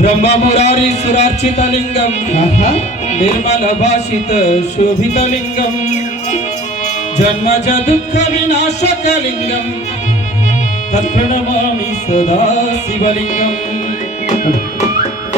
ब्रह्ममुरारी सुरार्चितलिंगम निर्मल भाषित शोभितलिंगम जन्मज दुःख विनाशकलिंगम तत्प्रणमामि सदा शिवलिंगम।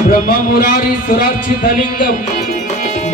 ब्रह्ममुरारी सुरार्चितलिंगम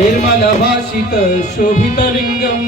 निर्मल भाषित शोभितलिंगम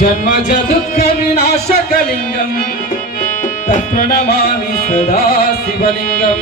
जन्मज दुःख विनाशकलिंगम तत्प्रणमामि सदा शिवलिंगम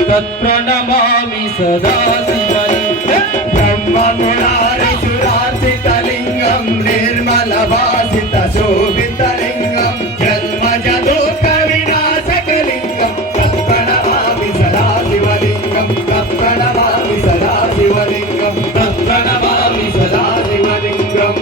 तत्प्रणमामि सदा शिवलिंगम। ब्रह्ममुरारी सुरार्चितलिंगम निर्मल भाषित शोभितलिंगम जन्मज दुःख विनाशकलिंगम तत्प्रणमामि सदा शिवलिंगम तत्प्रणमामि सदा शिवलिंगम तत्प्रणमामि सदा शिवलिंगम।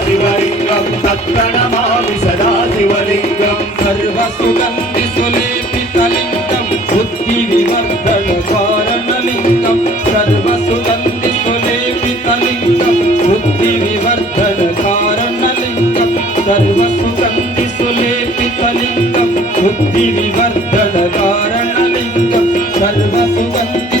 तत्प्रणमामि सदा शिवलिंगम सर्वसुगंधि सुलेपितलिंगम बुद्धि विवर्धन कारणलिंगम सर्वसुगंधि सुलेपितलिंगम बुद्धि विवर्धन कारणलिंगम सर्वसुगंधि सुलेपितलिंगम बुद्धि विवर्धन कारणलिंगम सर्वसुगंधि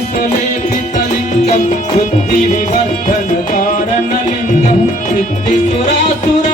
सुलेपितलिंगम बुद्धि विवर्धन कारणलिंगम सिद्धिसुरासुर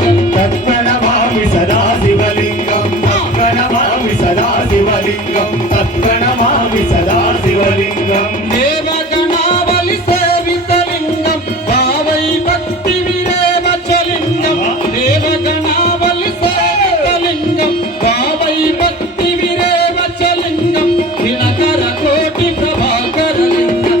तत्प्रणमामि सदा शिवलिंगम तत्प्रणमामि सदा शिवलिंगम तत्प्रणमामि सदा शिवलिंगम। देवगणावलि सेवितलिंगम भावै भक्ति विरेवचलिंगम देवगणावलि सेवितलिंगम भावै भक्ति विरेवचलिंगम दिनकर कोटि प्रभाकरलिंगम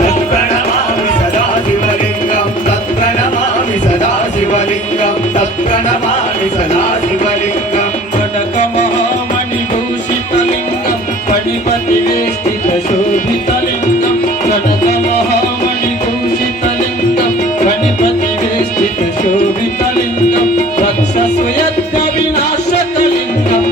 तत्प्रणमामि सदा शिवलिंगम तत्प्रणमामि सदा शिवलिंगम तत्प्रणमामि सदा शिवलिंगम। कनक महामणिभूषितलिंगम फणिपतिवेष्टित शोभितलिंगम कनक महामणिभूषितलिंगम फणिपतिवेष्टित शोभितलिंगम रक्षसु यज्ञ विनाशकलिंगम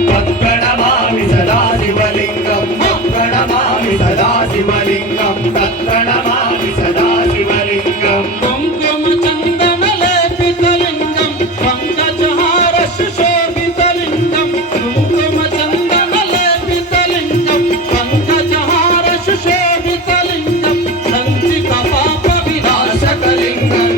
तत्प्रणमामि सदा शिवलिंगम तत्प्रणमामि सदा शिवलिंगम तत्प्रणमामि सदा शिवलिंगम। कुंकुम चंदन लेपितलिंगम पंकजहार सुशोभितलिंगम कुंकुम चंदन लेपितलिंगम पंकजहार सुशोभितलिंगम संचित पाप विनाशकलिंगम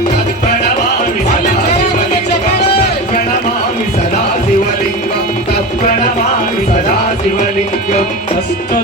तत्प्रणमामि सदा शिवलिंगम तत्प्रणमामि सदा शिवलिंगम तत्प्रणमामि सदा शिवलिंगम।